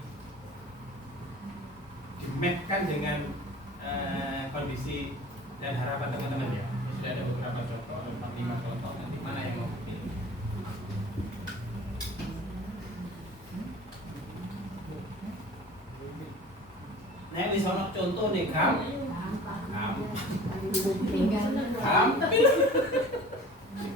mapkan dengan kondisi dan harapan teman-teman ya. Sudah ada beberapa contoh, 4-5 contoh, nanti mana yang mau pilih. Nah, wis ono contoh nih, hampir.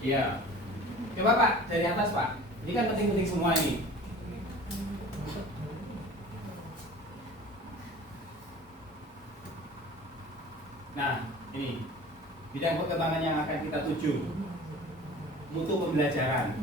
Iya. Coba Pak, dari atas Pak. Ini kan penting-penting semua ini. Nah, ini bidang perkembangan yang akan kita tuju, mutu pembelajaran.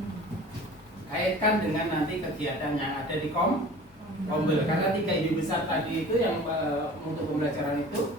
Kaitkan dengan nanti kegiatan yang ada di Kombel. Karena 3 ide besar tadi itu yang mutu pembelajaran itu,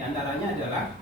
diantaranya adalah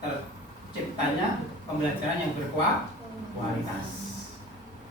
terciptanya pembelajaran yang berkualitas.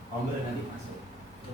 Kombel nanti masuk.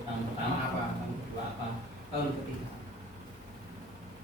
Tahun pertama apa, tahun kedua apa, tahun ketiga.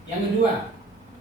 Yang kedua,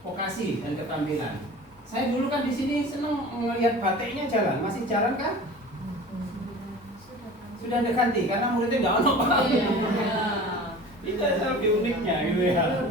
vokasi dan keterampilan. Saya dulu kan di sini senang melihat batiknya jalan, masih jalan kan? Sudah diganti karena muridnya nggak ono Pak. Itu lebih uniknya gitu ya.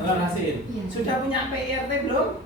Telur hasil. Sudah punya PIRT belum?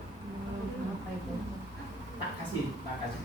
Tak kasih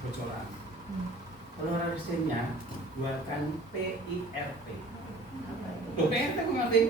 bocoran. Telur hasilnya buatkan PIRT. Loh, PIRT ngerti?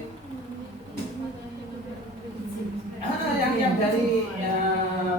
Yang dari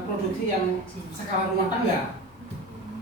produksi yang skala rumah tangga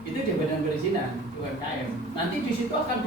itu di badan perizinan UMKM. Nanti di situ akan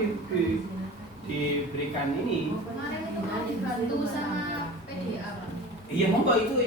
diberikan ini. Kemarin itu kan dibantu sama PDA. Iya, monggo itu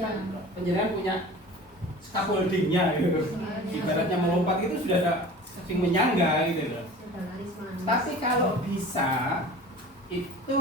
kan penjelasan punya scaffoldingnya gitu. Ibaratnya melompat itu sudah ada yang menyangga gitu loh. Tapi kalau bisa itu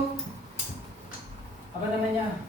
apa namanya?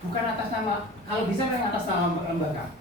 Bukan atas nama, kalau bisa memang atas nama lembaga.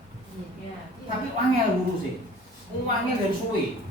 Tapi wangel ngurusin, wangel dan suwe.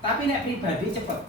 Tapi nek pribadi cepet.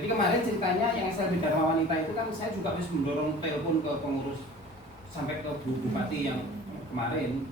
Jadi kemarin ceritanya yang SLB Dharma Wanita itu kan saya juga harus mendorong telepon ke pengurus sampai ke Bu Bupati yang kemarin,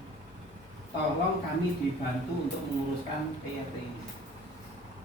tolong kami dibantu untuk menguruskan PRT ini.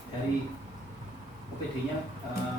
Dari OPD-nya,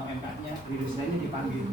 MK-nya, Wirisnya ini dipanggil.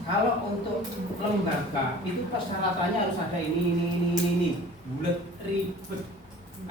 Kalau untuk lembaga itu persyaratannya harus ada ini, bulat ribet.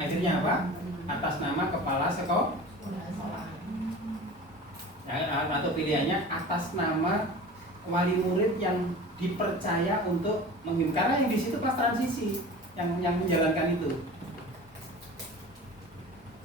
Akhirnya apa? Atas nama kepala sekolah. Atau pilihannya atas nama wali murid yang dipercaya untuk memimpin. Karena yang di situ kelas transisi yang menjalankan itu.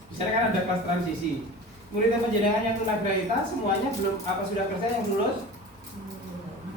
Misalnya kan ada kelas transisi. Murid yang penjenengan yang tunagrahita semuanya belum sudah kerja yang lulus?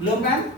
Belum kan?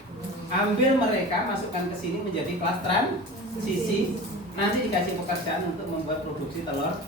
Ambil mereka, masukkan ke sini menjadi kelas transisi. Nanti dikasih pekerjaan untuk membuat produksi telur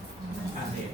asin.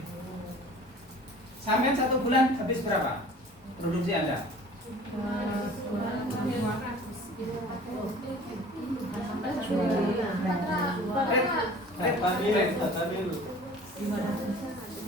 Sampai 1 bulan habis berapa produksi Anda? 400.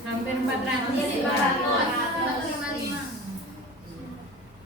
Hampir 400.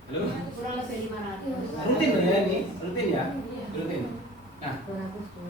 Halo? Kurang lebih 500. Rutin ya ini? Rutin ya? Rutin. Nah,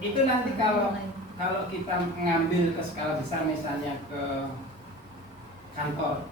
itu nanti kalau kita mengambil ke skala besar misalnya ke kantor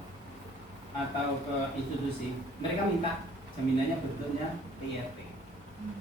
atau ke institusi, mereka minta jaminannya bentuknya PRT.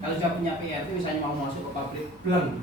Kalau sudah punya PRT misalnya mau masuk ke pabrik, belum.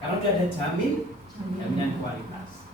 Karena sudah ada jaminan kualitas.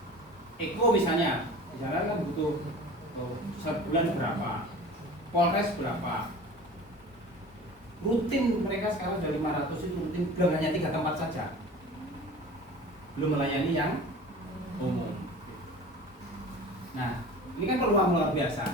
Eko misalnya kan butuh sebulan berapa, Polres berapa. Rutin mereka sekarang dari 500 itu rutin, belum hanya 3 tempat saja. Belum melayani yang umum. Nah, ini kan peluang luar biasa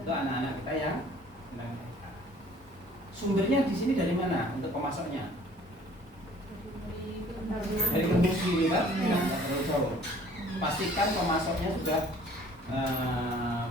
untuk anak-anak kita yang sedang TK. Sumbernya di sini dari mana untuk pemasoknya? Dari Kembus ini kan? Tidak perlu jauh. Pastikan pemasoknya sudah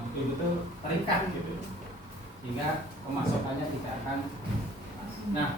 betul-betul terikat gitu, sehingga pemasokannya tidak akan. Nah,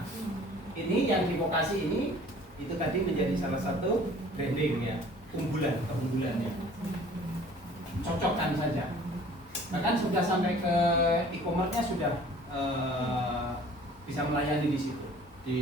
ini yang di vokasi ini itu tadi menjadi salah satu branding ya, keunggulannya. Cocokkan saja. Bahkan sudah sampai ke e-commerce-nya sudah bisa melayani di situ. Di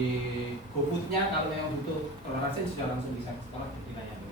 GoFood-nya kalau yang butuh telur asin sudah langsung bisa ke sekolah dilayani.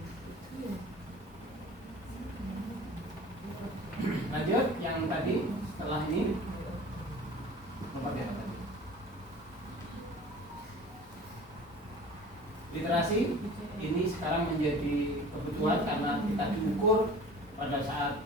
Lanjut yang tadi setelah ini nomor berapa tadi? Literasi ini sekarang menjadi kebutuhan karena kita diukur pada saat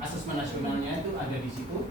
asesmen nasionalnya itu ada di situ.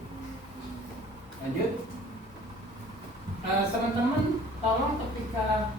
Lanjut, teman-teman tolong ketika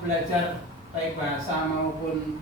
belajar baik bahasa maupun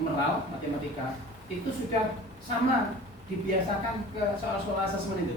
numeral, matematika itu sudah sama dibiasakan ke soal-soal asesmen itu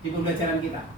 di pembelajaran kita.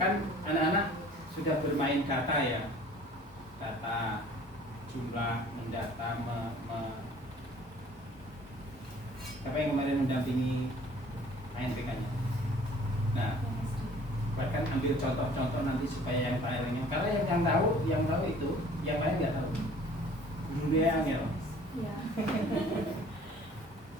Kan anak-anak sudah bermain data ya, data jumlah, mendata, siapa yang kemarin mendampingi ANPK-nya. Nah, bahkan ambil contoh-contoh nanti supaya yang lainnya, karena yang tahu itu, yang lain nggak tahu. Guru dia angel. Iya.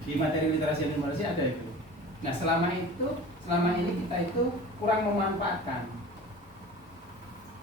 Di materi literasi dan numerasi ada itu. Nah, selama ini kita itu kurang memanfaatkan.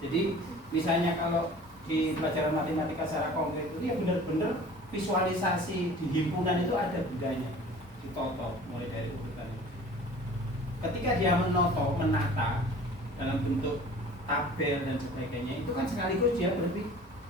Jadi misalnya kalau di pelajaran matematika secara konkret itu ya benar-benar visualisasi di himpunan itu ada bendanya, ditoto mulai dari urutan itu. Ketika dia menata dalam bentuk tabel dan sebagainya, itu kan sekaligus dia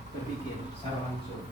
berpikir secara langsung,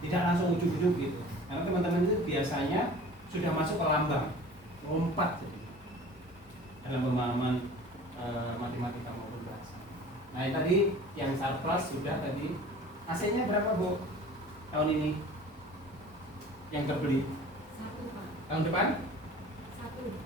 tidak langsung ujuk-ujuk gitu. Karena teman-teman itu biasanya sudah masuk ke lambang, lompat jadi dalam pemahaman matematika maupun bahasa. Nah tadi yang surplus sudah tadi. AC-nya berapa Bu tahun ini yang terbeli? 1 Pak. Tahun depan?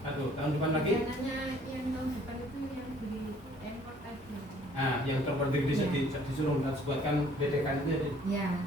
1. Tahun depan lagi? Rencananya yang tahun depan itu yang beli import tadi. Nah yang terbeli disuruh buatkan BTK itu Ya.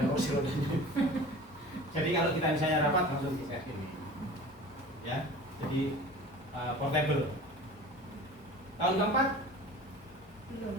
ada kursi rodanya. Jadi kalau kita misalnya rapat langsung kita ini, ya. Jadi portable. Tahun keempat? Belum.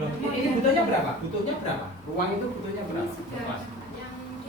Loh, ini butuhnya berapa? Butuhnya berapa? Ruang itu butuhnya berapa? Ini sudah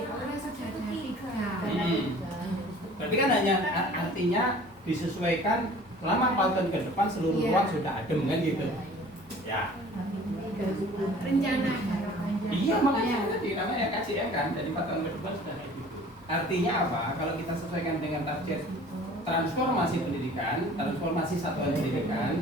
Orang saja ada 3. Berarti kan hanya artinya disesuaikan selama 4 tahun ke depan seluruh Iya. ruang sudah adem kan gitu. Ya. Rencana harapannya. Iya makanya tadi namanya KCM kan dari 4 tahun ke depan sudah kayak gitu. Artinya apa? Kalau kita sesuaikan dengan target transformasi pendidikan, transformasi satuan pendidikan,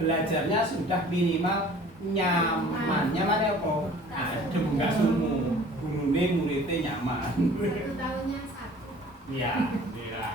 belajarnya sudah minimal nyaman. Nyamannya apa? Adem nggak sumuk. Gurune muridnya nyaman. 1 tahunnya 1. Iya, iya.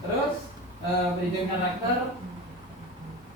Terus pendidikan karakter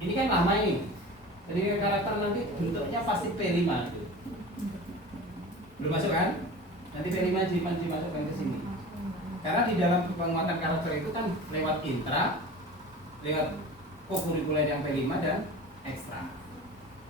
ini kan lama ini. Pendidikan karakter nanti bentuknya pasti P5 tuh. Belum masuk kan? Nanti P5 dimasukkan ke sini. Karena di dalam penguatan karakter itu kan lewat intra, lewat kokurikuler yang P5 dan ekstra.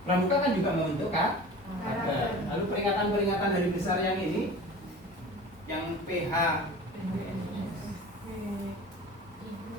Pramuka kan juga membentuk karakter. Lalu peringatan-peringatan dari besar yang ini, yang PH,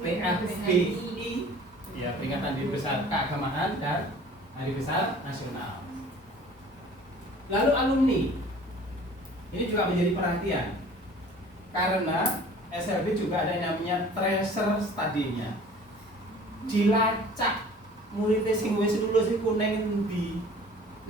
PFBI, ya peringatan hari besar keagamaan dan hari besar nasional. Lalu alumni, ini juga menjadi perhatian karena SLB juga ada yang namanya tracer study-nya. Dilacak muridnya sing wis lulus iku ning endi,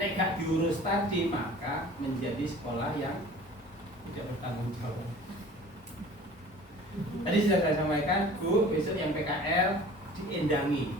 nek gak diurus tadi maka menjadi sekolah yang tidak bertanggung jawab. Tadi sudah saya sampaikan, Bu, besok yang PKL diendangi.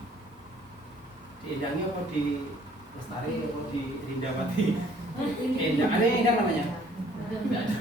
Diendangi apa di Lestari apa di Rindawati? Endang, ada yang endang namanya? Tidak ada.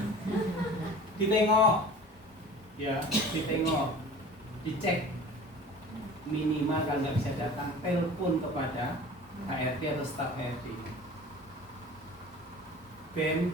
Ditengok, ya, ditengok, dicek. Minimal kalau nggak bisa datang, telepon kepada HRD atau staf HRD. Ben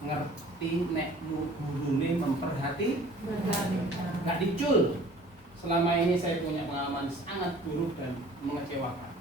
ngerti nek gurune memperhati, nggak dicul. Selama ini saya punya pengalaman sangat buruk dan mengecewakan.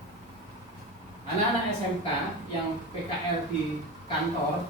Anak-anak SMK yang PKL di kantor,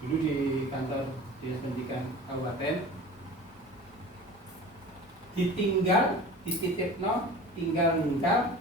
dulu di kantor Dinas Pendidikan Kabupaten, ditinggal, dititipno, tinggal ninggal,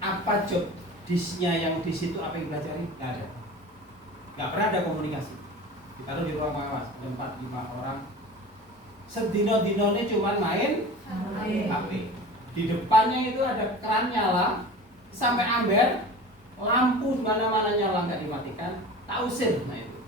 apa job disnya yang di situ apa yang pelajari? Nggak ada. Nggak pernah ada komunikasi. Ditaruh di ruang pengawas, ada 4-5 orang. Sedino-dinone cuma main HP. Di depannya itu ada keran nyala, sampai amber, lampu mana-mana nyala nggak dimatikan, tak usir. Nah itu.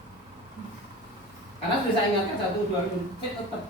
Karena sudah saya ingatkan 1-2 minggu, tetap.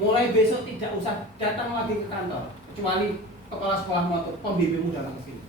Mulai besok tidak usah datang lagi ke kantor, kecuali kepala sekolah atau pembimbingmu datang ke sini.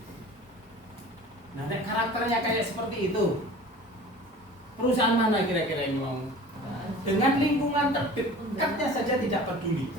Nah, nek karakternya kayak seperti itu, perusahaan mana kira-kira yang mau? Dengan lingkungan terdekatnya saja tidak peduli,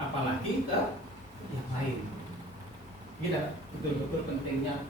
apalagi ke yang lain. Kita betul-betul pentingnya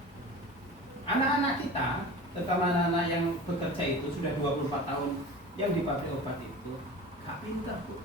anak-anak kita, terutama anak-anak yang bekerja itu sudah 24 tahun yang di pabrik obat itu, gak pinter, Bu.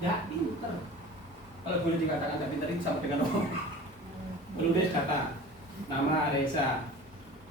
Gak pinter. Kalau boleh dikatakan gak pinter itu sama dengan apa? Menulis data, nama, Reza,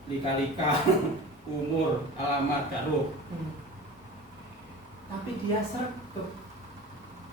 lika-lika, umur, alamat, garuk. Tapi dia sergap.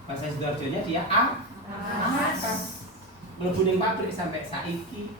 Bahasa Sidoarjonya dia akas. Mlebu pabrik sampai saiki.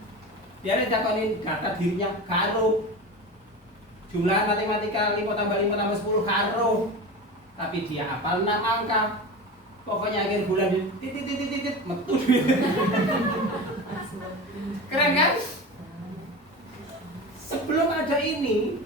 Dia netakonin data dirinya karo. Jumlah matematika 5 tambah 5 tambah 10 karo. Tapi dia hafal 6 angka. Pokoknya akhir bulan di titit metu duit. Keren kan? Sebelum ada ini,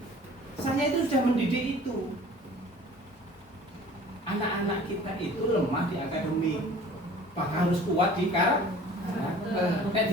saya itu sudah mendidik itu. Anak-anak kita itu lemah di akademik, bahkan harus kuat di kayak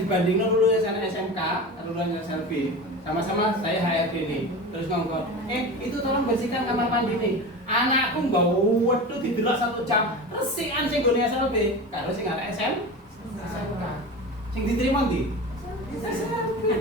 dibandingin dulu anak SMK atau lulusan SLB, sama-sama saya HRD nih, terus ngomong, itu tolong bersihkan kamar mandi nih. Anakku nggak waduh didelok 1 jam, resikan sing gone SLB, karo sing anak SMK, sing diterima ndi? SLB.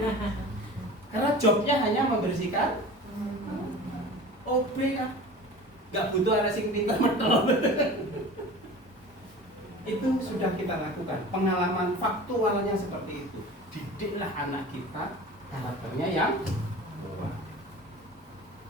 Karena jobnya hanya membersihkan OB kan. Gak butuh anak sing pintar metel. Itu sudah kita lakukan. Pengalaman faktualnya seperti itu. Didiklah anak kita karakternya yang kuat.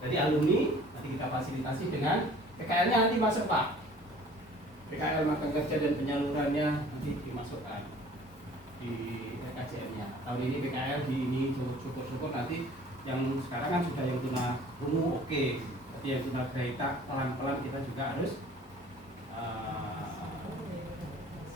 Jadi alumni nanti kita fasilitasi dengan PKL-nya nanti masuk Pak. PKL magang kerja dan penyalurannya nanti dimasukkan di RKJM-nya. Tahun ini PKL di ini syukur-syukur nanti Yang sekarang kan sudah yang tunarungu oke, tapi yang tunagrahita pelan-pelan kita juga harus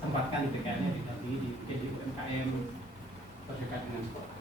tempatkan di PKN-nya di UMKM terdekat dengan sekolah.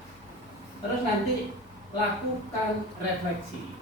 Terus nanti lakukan refleksi.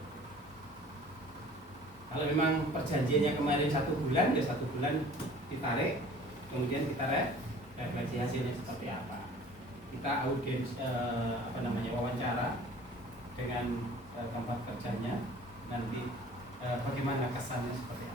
Kalau memang perjanjiannya kemarin 1 bulan, ya 1 bulan ditarik, kemudian kita refleksi hasilnya seperti apa. Kita audiens wawancara dengan tempat kerjanya, nanti bagaimana kesannya seperti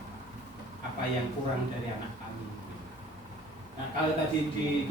apa yang kurang dari anak kami. Nah kalau tadi di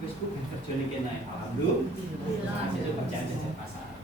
Facebook kerja nih kena, alhamdulillah hasil kerjaan jajak pasar.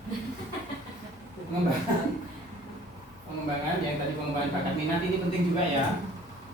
Pengembangan yang tadi pengembangan bakat minat ini penting juga ya.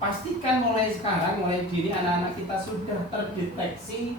Pastikan mulai sekarang, mulai dini anak-anak kita sudah terdeteksi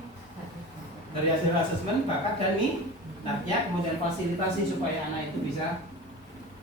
dari hasil asesmen bakat dan minatnya, kemudian fasilitasi supaya anak itu bisa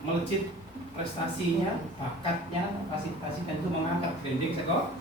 melejit prestasinya, bakatnya, fasilitasi dan itu mengangkat branding sekolah.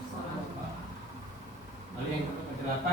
Lalu yang ke-8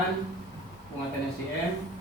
penguatan SDM,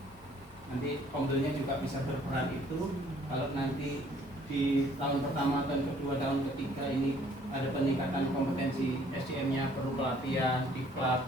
nanti Komdonya juga bisa berperan itu. Kalau nanti di tahun pertama, tahun kedua, tahun ketiga ini ada peningkatan kompetensi SDM-nya, perlu pelatihan, diklat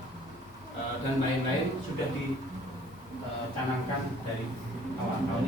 dan lain-lain sudah dicanangkan dari awal tahun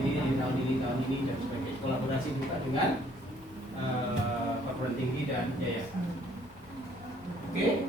ini dan sebagainya. Kolaborasi juga dengan perguruan tinggi dan yayasan. Oke?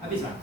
Habis Pak?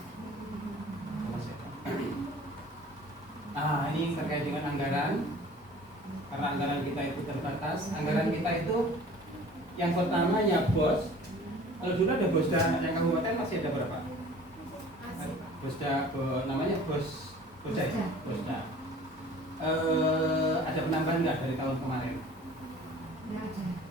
Ini terkait dengan anggaran. Karena anggaran kita itu terbatas. Anggaran kita itu yang pertama ya bos. Kalau dulu ada bosda yang kabupaten masih ada berapa? Bosda namanya bosda ya? Bosda. Ada penambahan nggak dari tahun kemarin?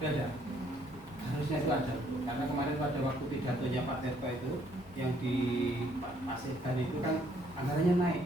Tidak ada. Harusnya itu ada. Karena kemarin pada waktu pidatonya Pak Terto itu yang dipasihkan itu kan anggarannya naik.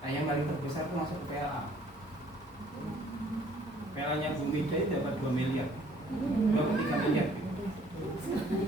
Nah yang paling terbesar itu masuk ke PLA. PLA-nya Bu Mida itu dapat 2 miliar, 3 miliar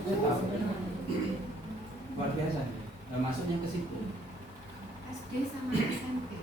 setahun. Luar biasa. Nah, masuknya ke situ. SD sama SMP.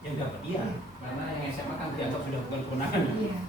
Yang dapat iya, karena yang SMA kan dianggap sudah bukan kewenangan. Iya.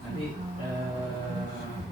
Nanti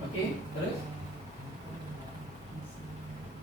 oke, terus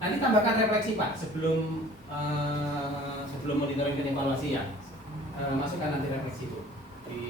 nanti tambahkan refleksi Pak sebelum monitoring dan evaluasi ya. Masukkan nanti refleksi Bu di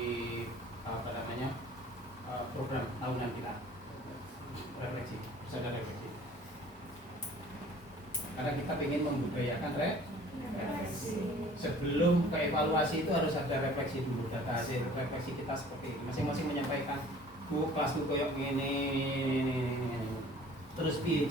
program tahunan kita. Refleksi, harus ada refleksi. Karena kita ingin membudayakan refleksi. Sebelum ke evaluasi itu harus ada refleksi dulu. Data hasil refleksi kita seperti ini. Masing-masing menyampaikan, Bu, kelasku koyok ini. Terus piye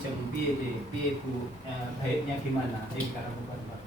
Bu, baiknya gimana? Ini kita lakukan Pak.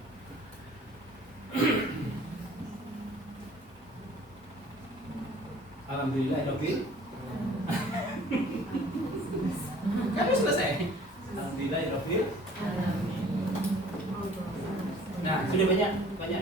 Alhamdulillah Rabbil Kami selesai. Alhamdulillah Rabbil. Nah, sudah banyak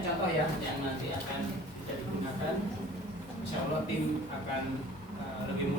contoh ya yang nanti akan bisa digunakan. Insya Allah tim akan lebih mudah